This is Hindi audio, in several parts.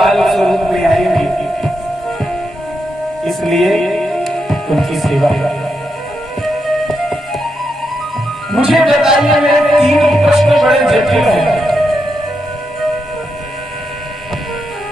बाल स्वरूप में आएंगे, इसलिए उनकी सेवा। मुझे बताइए, मेरे 3 प्रश्न बड़े जटिल हैं।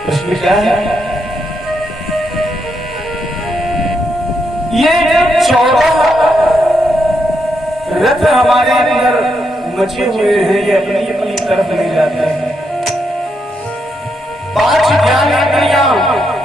प्रश्न क्या है? ये जो 14 रथ हमारे अंदर मचे हुए हैं, ये अपनी अपनी तरफ ले जाते हैं। 5 ज्ञान इंद्रियां,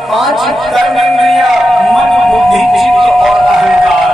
5 कर्म इंद्रियां, मन, बुद्धि, चित्त और अहंकार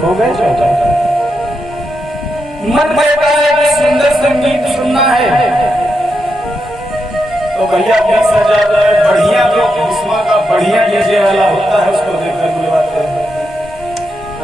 हो गए 14। मन कहता है कि सुंदर संगीत सुनना है, तो भैया 20,000 बढ़िया जो किस्मा का बढ़िया डीजे वाला होता है उसको देखकर बुलवाते हैं।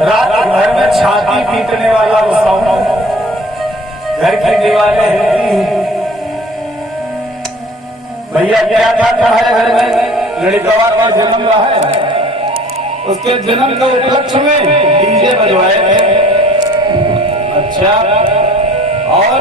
रात भर में छाती पीटने वाला वो साउंड, घर की दीवारें हिलती हैं। भैया क्या था है घर में लड़कवा का जन्म रहा है, उसके जन्म के उपलक्ष्य में डीजे बजवाए थे। अच्छा, और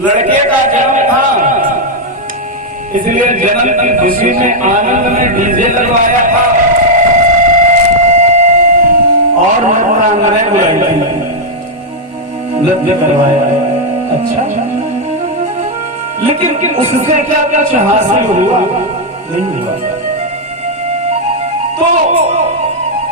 लड़के का जन्म था, इसलिए जन्म की खुशी में आनंद में डीजे लगवाया था और प्रांगण बुलाई नृत्य करवाया। अच्छा, लेकिन उससे क्या कुछ हासिल हुआ? नहीं हुआ। तो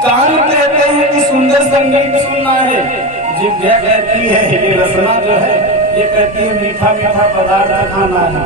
कान कहते हैं कि सुंदर संगीत सुनना है, जिभ्या कहती है, ये रसना जो है ये कहती है मीठा मीठा पदार्थ खाना है।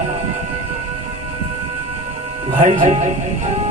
भाई जी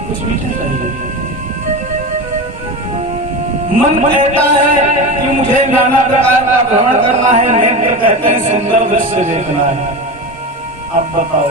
कुछ मीठा चाहिए। मन कहता है कि मुझे नाना प्रकार का भ्रमण करना है, नेत्र कहते हैं सुंदर दृश्य देखना है। अब बताओ,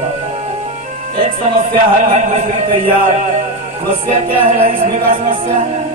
एक समस्या हल है, दूसरी तैयार। समस्या क्या है? इसमें का समस्या है,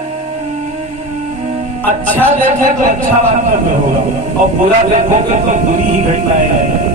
अच्छा देखे तो अच्छा वास्तव होगा और बुरा देखोगे तो बुरी ही घटनाएं आएंगी।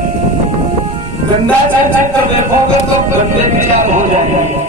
गंदा चरित्र देखोगे तो गंदे विचार हो जाएंगे।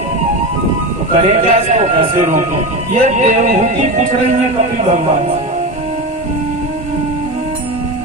तो करें क्या इसको, कैसे रोको? ये देवहूति पूछ रही है कपिल भगवान से,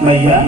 मैया।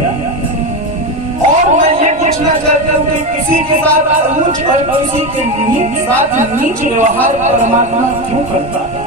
और मैं ये पूछना चाहता हूँ कि किसी के साथ ऊंच और किसी के साथ नीच व्यवहार परमात्मा क्यों करता है?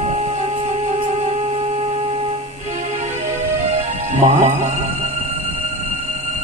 मां,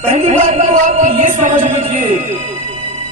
पहली बात तो आप ये समझ लीजिए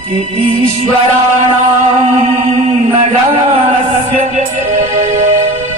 कि ईश्वराणां न ज्ञानस्य,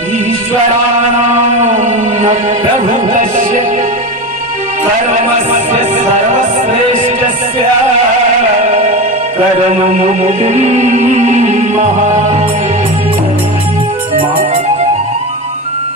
ईश्वराणां न प्रभुतस्य, कर्मस्य सर्वश्रेष्ठस्य कर्म मुक्तिं महा।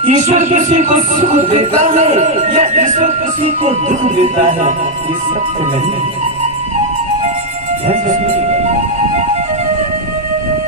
ईश्वर किसी को सुख देता है या ईश्वर किसी को दुख देता है, ये सत्य नहीं है।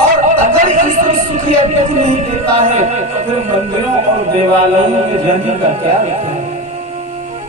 और अगर ईश्वर सुख या दुख नहीं देता है तो फिर मंदिरों और देवालयों के जाने का क्या अर्थ है?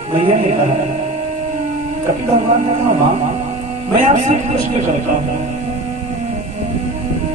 मैया ने कहा, कपिल भगवान ने कहा, मां मैं आपसे एक प्रश्न करता हूं।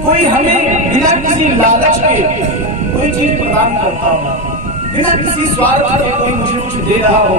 कोई हमें बिना किसी लालच के कोई चीज प्रदान करता हो, बिना किसी स्वार्थ के कोई मुझे कुछ दे रहा हो,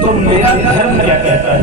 तो मेरा धर्म क्या कहता है?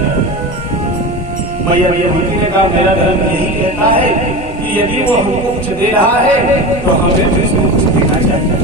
मैया देवहूति ने कहा, मेरा धर्म यही कहता है कि यदि वो हमको कुछ दे रहा है तो हमें भी उसको कुछ देना चाहिए।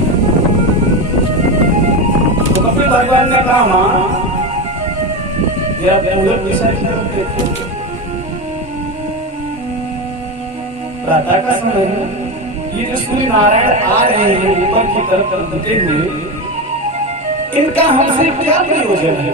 तो कपिल भगवान ने कहा, मां जरा पूरे विषय देखो, प्रातः का समय है, ये जो सूर्य नारायण आ रहे हैं ऊपर की तरफ उठते हुए, इनका हमसे क्या प्रयोजन है?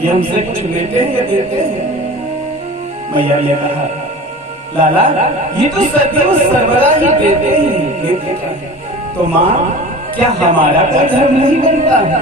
ये हमसे कुछ लेते हैं या देते हैं? मैया ने कहा, लाला ये तो सदैव सर्वदा ही देते हैं, देते हैं। तो मां क्या हमारा कोई धर्म नहीं बनता है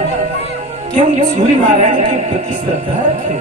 कि हम सूर्य नारायण के प्रति श्रद्धा रखें?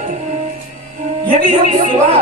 यदि हम सुबह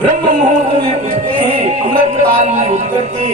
ब्रह्म मुहूर्त में उठते हैं, अमृत काल में उठ करके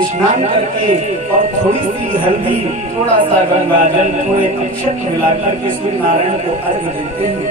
स्नान करके और थोड़ी सी हल्दी, थोड़ा सा गंगा जल, थोड़े अक्षत मिलाकर के सूर्य नारायण को अर्घ्य देते हैं,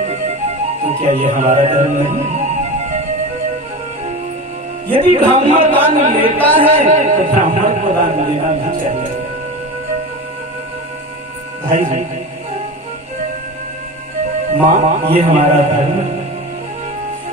तो क्या ये हमारा धर्म नहीं है? यदि ब्राह्मण दान लेता है तो ब्राह्मण को बलिदान देना भी चाहिए। भाई माँ ये हमारा धर्म है।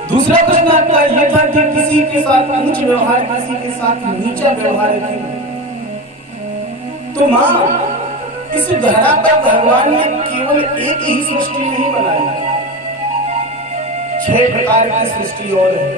दूसरा प्रश्न आपका यह था कि किसी के साथ उच्च व्यवहार, किसी के साथ नीचा व्यवहार क्यों? तो माँ, इस धरा पर भगवान ने केवल एक ही सृष्टि नहीं बनाई, 6 प्रकार की सृष्टि और है।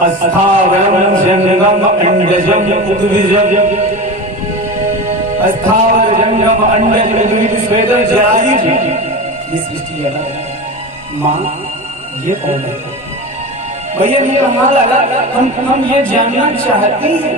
अस्थावरम जंगम अंडजम उद्भिजम, अस्थावर जंगम अंडज उद्भिज स्वेदम जरायुज, ये सृष्टि है ना माँ। ये कौन है भैया? ये हमारा हम ये जानना चाहते हैं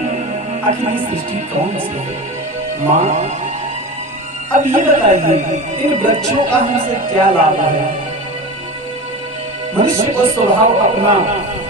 आखिर ये सृष्टि कौन सी है माँ। अब ये बताइए इन वृक्षों का हमसे क्या लाभ है? मनुष्य को स्वभाव अपना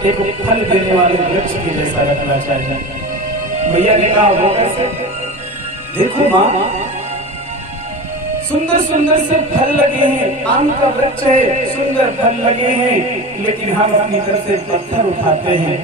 एक फल देने वाले वृक्ष के जैसा रखना चाहिए। भैया ने कहा वो कैसे? देखो माँ, सुंदर सुंदर से फल लगे हैं, आम का वृक्ष है, सुंदर फल लगे हैं, लेकिन हम अपनी तरफ से पत्थर उठाते हैं,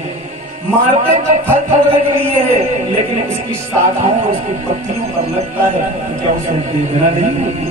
मारते तो फल तोड़ने के लिए है, लेकिन उसकी शाखाओं और उसकी पत्तियों पर लगता है तो क्या उसे वेदना नहीं होती?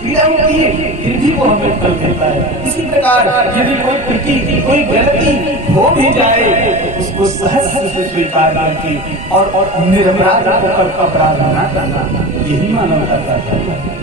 पीड़ा होती है, फिर भी वो हमें फल देता है। इसी प्रकार यदि कोई त्रुटि, कोई गलती हो भी जाए तो उसको सहज से स्वीकार करके और निरपराध होकर अपराध न करना, यही मानवता का धर्म है।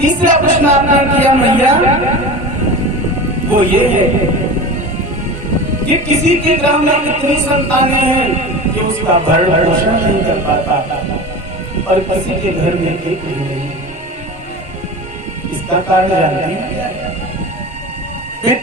तीसरा प्रश्न आपने किया मैया, वो ये है कि किसी के ग्राम में इतनी संतानें हैं कि उसका भरण पोषण नहीं कर पाता और किसी के घर में एक भी नहीं। इसका कारण जानती हैं?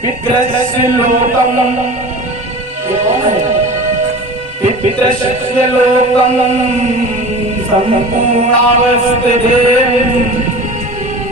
पितृस्य लोकम, ये कौन है? पितृस्य लोकम संपूर्णावस्थिते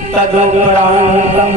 तदुपरांतम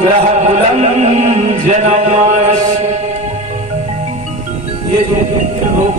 ग्रहकुलम जनमाश। ये जो पितृ लोग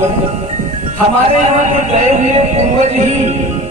हमारे यहाँ के गए हुए पूर्वज ही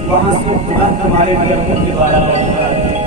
वहां से पुनः हमारे कर्मों के द्वारा बनकर आते हैं,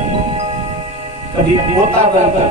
कभी पोता बनकर,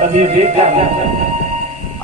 कभी बेटा बनकर।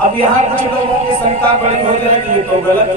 अब यहाँ कुछ लोगों की शंका बड़ी हो जाए कि ये तो गलत,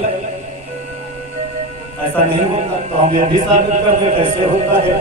ऐसा नहीं होता, तो हम यह भी साबित कर दे कैसे होता है।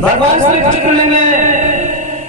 भगवान श्री कृष्ण ने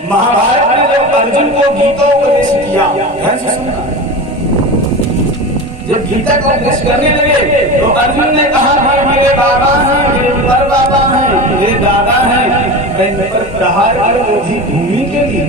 महाभारत में जब अर्जुन को गीता उपदेश किया, ध्यान से सुनना, जब गीता का उपदेश करने लगे तो अर्जुन ने कहा भाई मेरे बाबा हैं, मेरे पर बाबा हैं, मेरे दादा हैं, मैं इन पर प्रहार कर वो भी भूमि के लिए।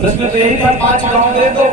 प्रश्न तो यही था 5 गांव दे दो,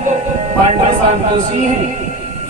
पांडव संतोषी हैं,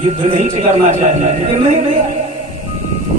युद्ध नहीं करना चाहिए, लेकिन नहीं भैया,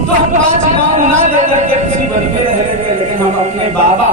तो हम 5 गांव ना लेकर के किसी बन में रह लेंगे, लेकिन हम अपने बाबा,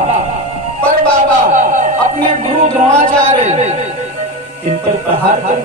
पर बाबा, अपने गुरु द्रोणाचार्य इन पर प्रहार कर,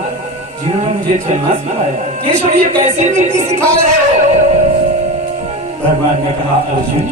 जिन्होंने मुझे चलना सिखाया। केशव ये कैसी नीति सिखा रहे हो? भगवान ने कहा अर्जुन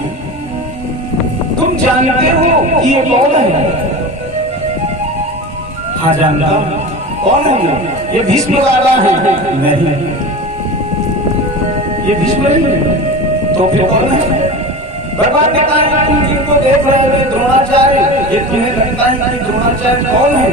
तुम जानते हो कि ये कौन है? हाँ जानता हूं। कौन है ये? भीष्म बाबा है। नहीं, ये भीष्म नहीं है, तो फिर कौन है? भगवान ने कहा तुम जिनको देख रहे हो द्रोणाचार्य, ये तुम्हें लगता है कि द्रोणाचार्य कौन है?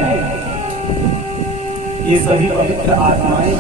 ये सभी पवित्र आत्माएं।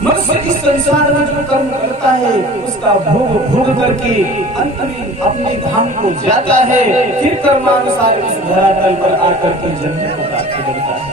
मनुष्य इस संसार में जो कर्म करता है उसका भोग भोग करके अंत में अपने धाम को जाता है, फिर कर्मानुसार इस धरातल पर आकर के जन्म को प्राप्त करता है।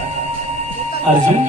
अर्जुन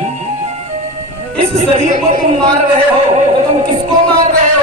इस शरीर को तुम मार रहे हो तो तुम किसको मार रहे हो?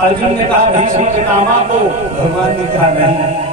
अर्जुन ने कहा भीष्म पितामह को। भगवान ने कहा नहीं,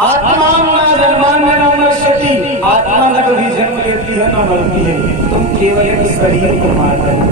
आत्मा न जन्मान्य न नश्यति, आत्मा न कभी जन्म लेती है न मरती है, तुम केवल एक शरीर को मार रहे हो।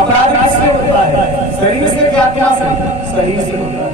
अपराध किससे होता है? शरीर से क्या आत्मा से? शरीर से होता है।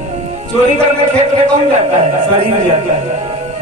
चोरी करने खेत में कौन जाता है? शरीर जाता है।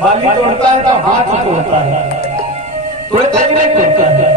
बाली तोड़ता है तो हाथ तोड़ता है, तोड़ता है नहीं तोड़ता है,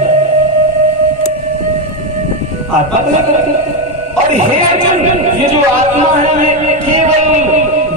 आत्मा तो नहीं तोड़ता। और हे अर्जुन, ये जो आत्मा है ये केवल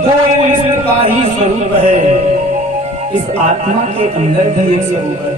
2 इंद्रियों का ही स्वरूप है। इस आत्मा के अंदर भी एक स्वरूप है,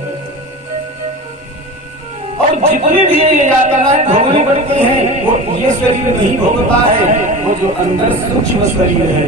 और जितनी भी ये यातनाएं भोगनी पड़ती हैं वो ये शरीर नहीं भोगता है, वो जो अंदर सूक्ष्म शरीर है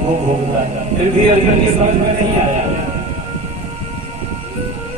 वो भोगता है। फिर भी अर्जुन की समझ में नहीं आया।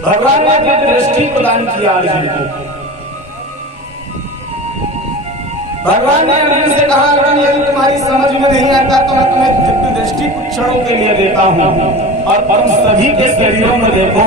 भगवान ने दिव्य दृष्टि प्रदान किया अर्जुन को। भगवान ने अर्जुन से कहा, अर्जुन यदि तुम्हारी समझ में नहीं आता तो मैं तुम्हें दिव्य दृष्टि कुछ क्षणों के लिए देता हूँ, और तुम सभी के शरीरों में देखो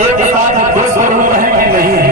एक साथ दो स्वरूप है कि नहीं है।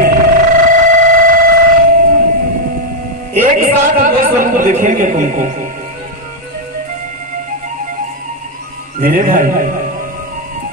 एक साथ दो स्वरूप दिखेंगे तुमको। मेरे भाई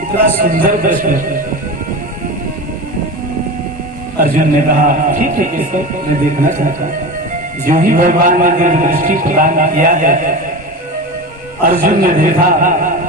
इतना सुंदर प्रश्न। अर्जुन ने कहा, ठीक है ये सब मैं देखना चाहता हूं। जो ही भगवान ने दिव्य दृष्टि प्रदान किया है, अर्जुन ने देखा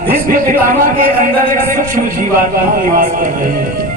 भीष्म पितामह के अंदर एक सूक्ष्म जीवात्मा निवास कर रही है।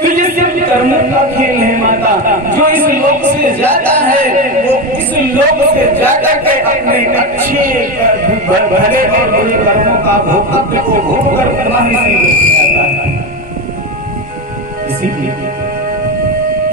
तो ये सिर्फ कर्मों का खेल है माता। जो इस लोक से ज्यादा है वो इस लोक से ज्यादा के अपने अच्छे भले और बुरे कर्मों का भोक्तव्य को भोग कर पुनः इसी लोक में आता है। इसीलिए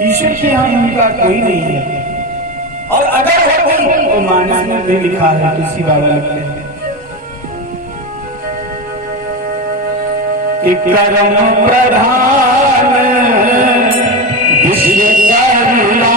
ईश्वर के यहाँ उनका कोई नहीं है, और अगर है कोई तो मानस में भी लिखा है, तुलसी बाबा लिखते हैं कि कर्म प्रधान विश्व करुणा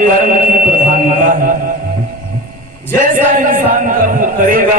कर्म की प्रधानता है। जैसा इंसान कर्म करेगा,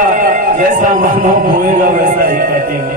जैसा मानव होएगा वैसा ही कटेगा।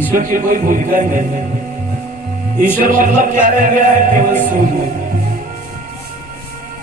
ईश्वर की कोई भूमिका ही नहीं है। ईश्वर मतलब क्या रह गया है? केवल शून्य।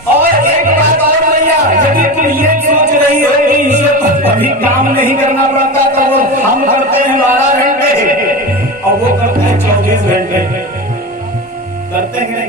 और एक बात और भैया, यदि तुम ये सोच रही हो कि ईश्वर को कभी काम नहीं करना पड़ता, तो वो हम करते हैं 12 घंटे और वो करते हैं 24 घंटे। करते हैं नहीं?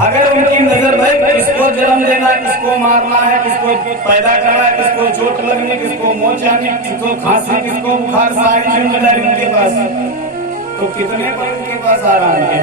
अगर उनकी नजर भाई किसको जन्म देना है, किसको मारना है, किसको पैदा करना है, किसको चोट लगनी, किसको मोच आनी, किसको खांसी, किसको बुखार, सारी जिम्मेदारी उनके पास, तो कितने पर उनके पास आराम के।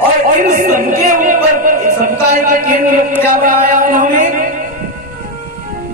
और इन सबके ऊपर सबका एक केंद्र क्या बनाया उन्होंने?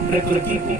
प्रकृति को।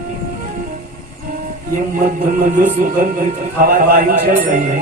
ये मध्य मधुर सुगंध हवा वायु चल रही है,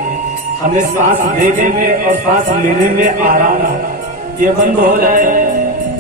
हमें सांस देने में और सांस लेने में आराम है। ये बंद हो जाए,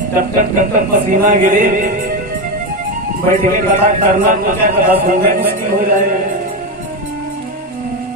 टप टप टप टप पसीना गिरे, बैठ के कथा करना तो क्या कथा सुनने मुश्किल हो जाए।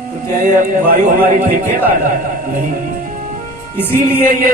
तो क्या ये वायु हमारी ठेकेदार है? नहीं। इसीलिए ये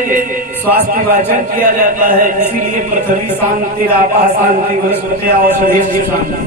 स्वास्थ्य वाचन किया जाता है। इसीलिए पृथ्वी शांति, आपा शांति, वनस्पति औषधि शांति,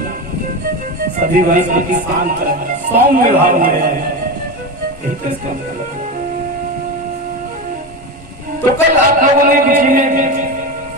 सभी वनस्पति शांत सौम्य भाव में है। तो कल आप लोगों ने किसी में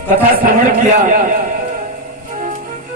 कथा श्रवण किया,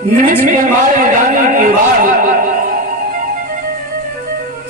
निमिष के मारे जाने के बाद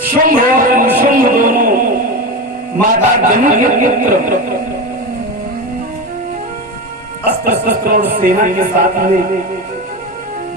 शुंभ और निशुंभ दोनों माता जनू के पुत्र अस्त्र शस्त्र और सेना के साथ में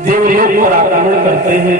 देवलोक पर आक्रमण करते हैं,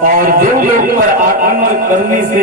और देवलोक पर आक्रमण करने से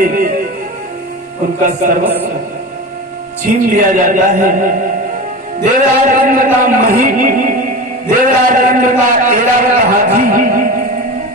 उनका सर्वस्व छीन लिया जाता है। देवराज इंद्र का मही, देवराज इंद्र का ऐरावत हाथी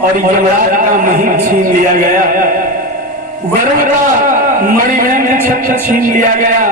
और यमराज का मही छीन लिया गया। वरुण का मणिमय छत्र छीन लिया गया।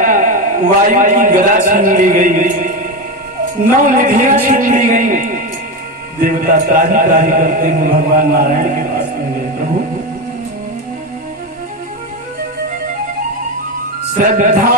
वायु की गदा छीन ली गई। 9 निधियां छीन ली गई। देवता त्राही करते हुए भगवान नारायण के पास में गए, प्रभु श्रद्धां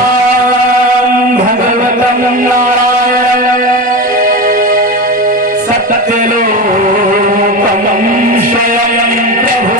भगवतं नारायण सत्यलोकं स्वयं प्रभु।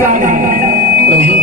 परेशान है प्रभु।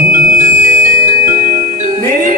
मेरी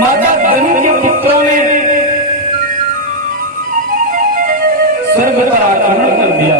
माता धनु के पुत्रों ने स्वर्ग पर आक्रमण कर दिया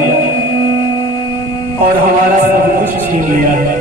और हमारा सब कुछ छीन लिया है।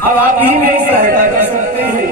अब आप ही मेरी सहायता कर सकते हैं।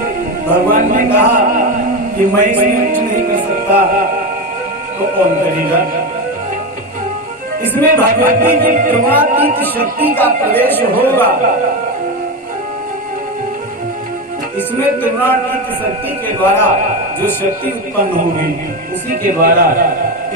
भगवान ने कहा कि मैं इसमें कुछ नहीं कर सकता, तो कौन करेगा? इसमें भगवती की त्रिगुणातीत शक्ति का प्रवेश होगा। इसमें त्रिगुणातीत शक्ति के द्वारा जो शक्ति उत्पन्न होगी, उसी के द्वारा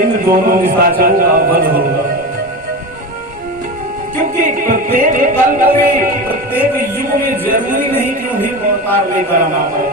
इन दोनों निशाचरों का वध होगा। क्योंकि प्रत्येक कल्प में, प्रत्येक युग में जरूरी नहीं कि उन्हें अवतार लेकर आना पड़े।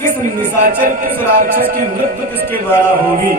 किस निशाचर, किस राक्षस की मृत्यु किसके द्वारा होगी,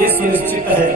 ये सुनिश्चित है।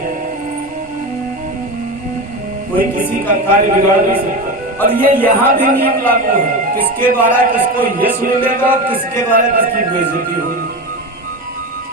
कोई किसी का कार्य बिगाड़ नहीं सकता। और ये यहाँ भी नियम लागू है, किसके द्वारा किसको यश मिलेगा, किसके द्वारा किसकी बेइज्जती होगी,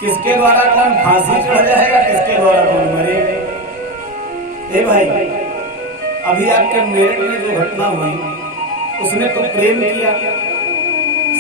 किसके द्वारा कौन फांसी चढ़ जाएगा, किसके द्वारा कौन मरेगा। ए भाई, अभी आपके मेरठ में जो घटना हुई, उसने तो प्रेम किया,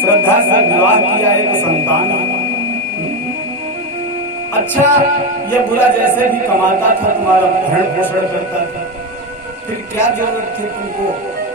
श्रद्धा से विवाह किया, एक संतान। अच्छा, यह बुरा जैसे भी कमाता था, तुम्हारा भरण पोषण करता था, फिर क्या जरूरत थी तुमको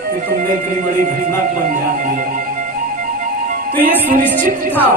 कि तुमने इतनी बड़ी घटना को अंजाम दिया? तो ये सुनिश्चित था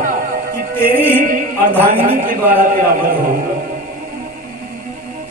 कि तेरी ही अर्धांगिनी के द्वारा तेरा वध होगा।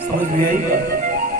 समझ में आई बात?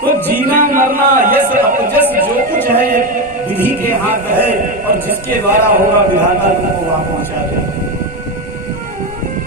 तो जीना मरना, यश अपजस जो कुछ है, ये विधि के हाथ है, और जिसके द्वारा होगा विधाता तुमको वहां पहुंचा दे।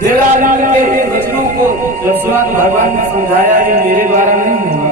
देवराज के वचनों को जब सुना तो भगवान ने समझाया, ये मेरे द्वारा नहीं होगा,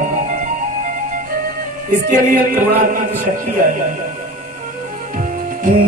इसके लिए त्रिगुणात्मक शक्ति आई।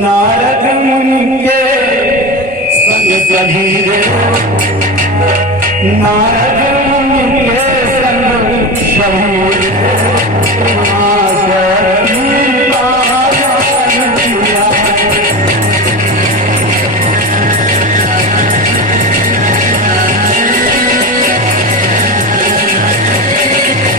नारद मुनि के संग सभी रे, नारद मुनि के संग सभी रे,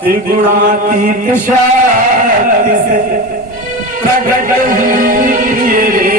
त्रिगुणातीत शक्ति से प्रकट हुई रे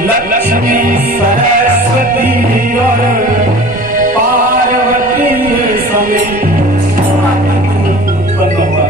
लक्ष्मी सरस्वती और पार्वती समेत उत्पन्न हुआ।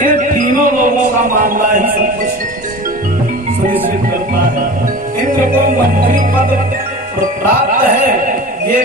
इन तीनों लोगों का मामला ही सब कुछ सुनिश्चित करता है। इंद्र को मंत्री पद प्राप्त है, ये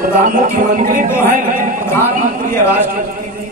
प्रधान मुख्यमंत्री तो है, लेकिन प्रधानमंत्री या राष्ट्रपति नहीं।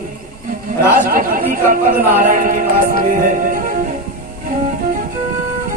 राष्ट्रपति का पद नारायण के पास में है।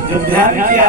जब ध्यान किया,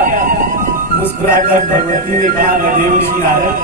मुस्कुराकर भगवती ने कहा, देवर्षि नारद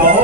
कहो।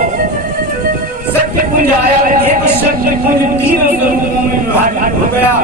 शक्ति पुंज आया, एक शक्ति पुंज 3 स्वरूपों में विभाजित हो गया,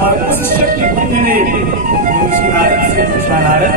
और उस शक्ति पुंज ने देवर्षि नारद से पूछा, नारद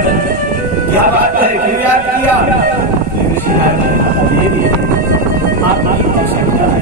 क्या बात है, क्यों याद किया? देवर्षि नारद ने कहा, ये भी आपकी आवश्यकता है।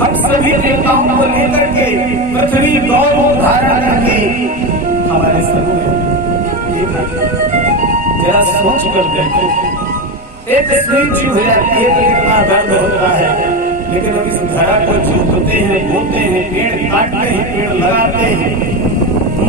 हम सभी देवताओं को लेकर के पृथ्वी गौरव धारण करके हमारे समूह जरा सोच कर देखो, एक स्क्रीन चूक हो जाती है तो कितना दर्द होता है, लेकिन हम इस धरा को जोतते हैं, बोते हैं, पेड़ काटते हैं, पेड़ लगाते हैं,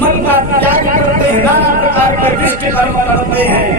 मन का त्याग करते हैं, नाना प्रकार के दुष्ट कर्म करते हैं,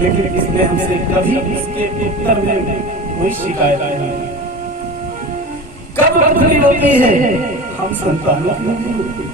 लेकिन इसने हमसे कभी इसके उत्तर में कोई शिकायत नहीं। कब पृथ्वी होती है? हम संतानों की होती है।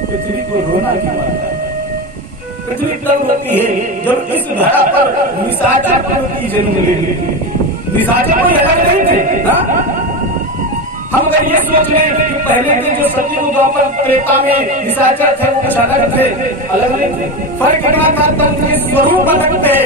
पृथ्वी को रोना क्यों आता है? पृथ्वी तब होती है जब इस धरा पर निशाचर प्रवृत्ति जन्म ले लेती है। निशाचर कोई अलग नहीं थे, हाँ? हम अगर ये सोच लें कि पहले के जो सतयुग द्वापर त्रेता में निशाचर थे वो कुछ अलग थे, अलग नहीं थे। फर्क इतना था तब के स्वरूप अलग थे।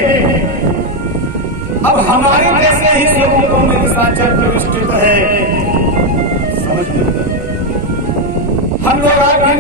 अब हमारे जैसे ही स्वरूपों में निशाचर प्रतिष्ठित है, समझ में हम लोग आज भी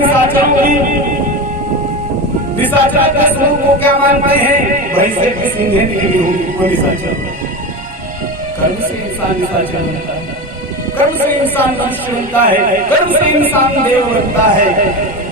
निशाचर के स्वरूप को क्या मानते हैं? वैसे की सिंधे निकली होगी वो निशाचर। कर्म से इंसान निशाचर बनता है, कर्म से इंसान मनुष्य बनता है, कर्म से इंसान देव बनता है।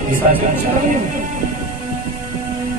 निशाचर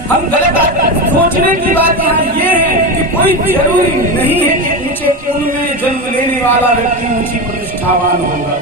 हम गलत सोचने की बात यहाँ ये है कि कोई जरूरी नहीं है कि ऊंचे कुल में जन्म लेने वाला व्यक्ति ऊंची प्रतिष्ठावान होगा।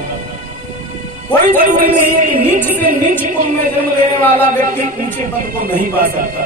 कोई जरूरी नहीं है कि नीच से नीच कुल में जन्म लेने वाला व्यक्ति ऊंचे पद को नहीं पा सकता।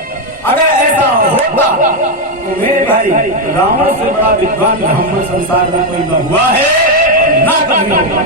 अगर ऐसा होता तो मेरे भाई रावण से बड़ा विद्वान ब्राह्मण संसार में कोई न हुआ है ना कभी होगा।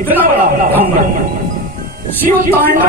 इतना बड़ा ब्राह्मण शिव तांडव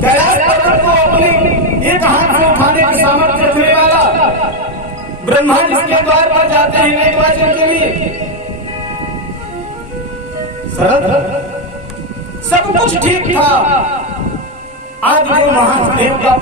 कैलाश पर्वत को अपने एक हाथ से उठाने की सामर्थ्य रखने वाला ब्रह्मा जिसके द्वार पर जाते हैं निर्वाचन के लिए। सरल सब कुछ ठीक था। आज जो महादेव का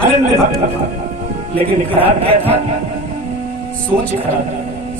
अनन्य भक्त था, लेकिन खराब क्या था? सोच खराब,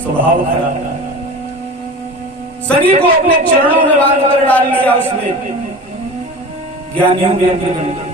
स्वभाव खराब। शरीर को अपने चरणों में बांध कर डाल लिया उसने। ज्ञानियों में अग्रगण्य।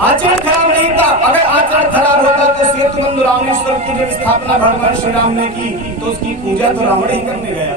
आचरण खराब नहीं था। अगर आचरण खराब होता तो सेतुबंध रामेश्वर की जब स्थापना भगवान श्री राम ने की तो उसकी पूजा तो रावण ही करने गया,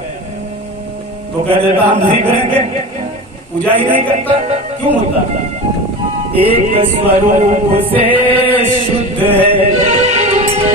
तो कह देता हम नहीं करेंगे, पूजा ही नहीं करता। क्यों होता? एक स्वरूप से शुद्ध है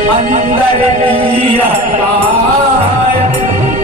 अंदर की काया,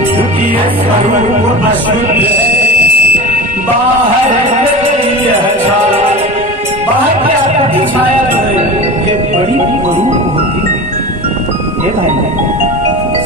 द्वितीय स्वरूप अशुद्ध है बाहर बाहर की आकृति छाया जो है ये बड़ी स्वरूप होती है। ये भाई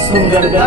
सुंदरता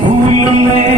फूल में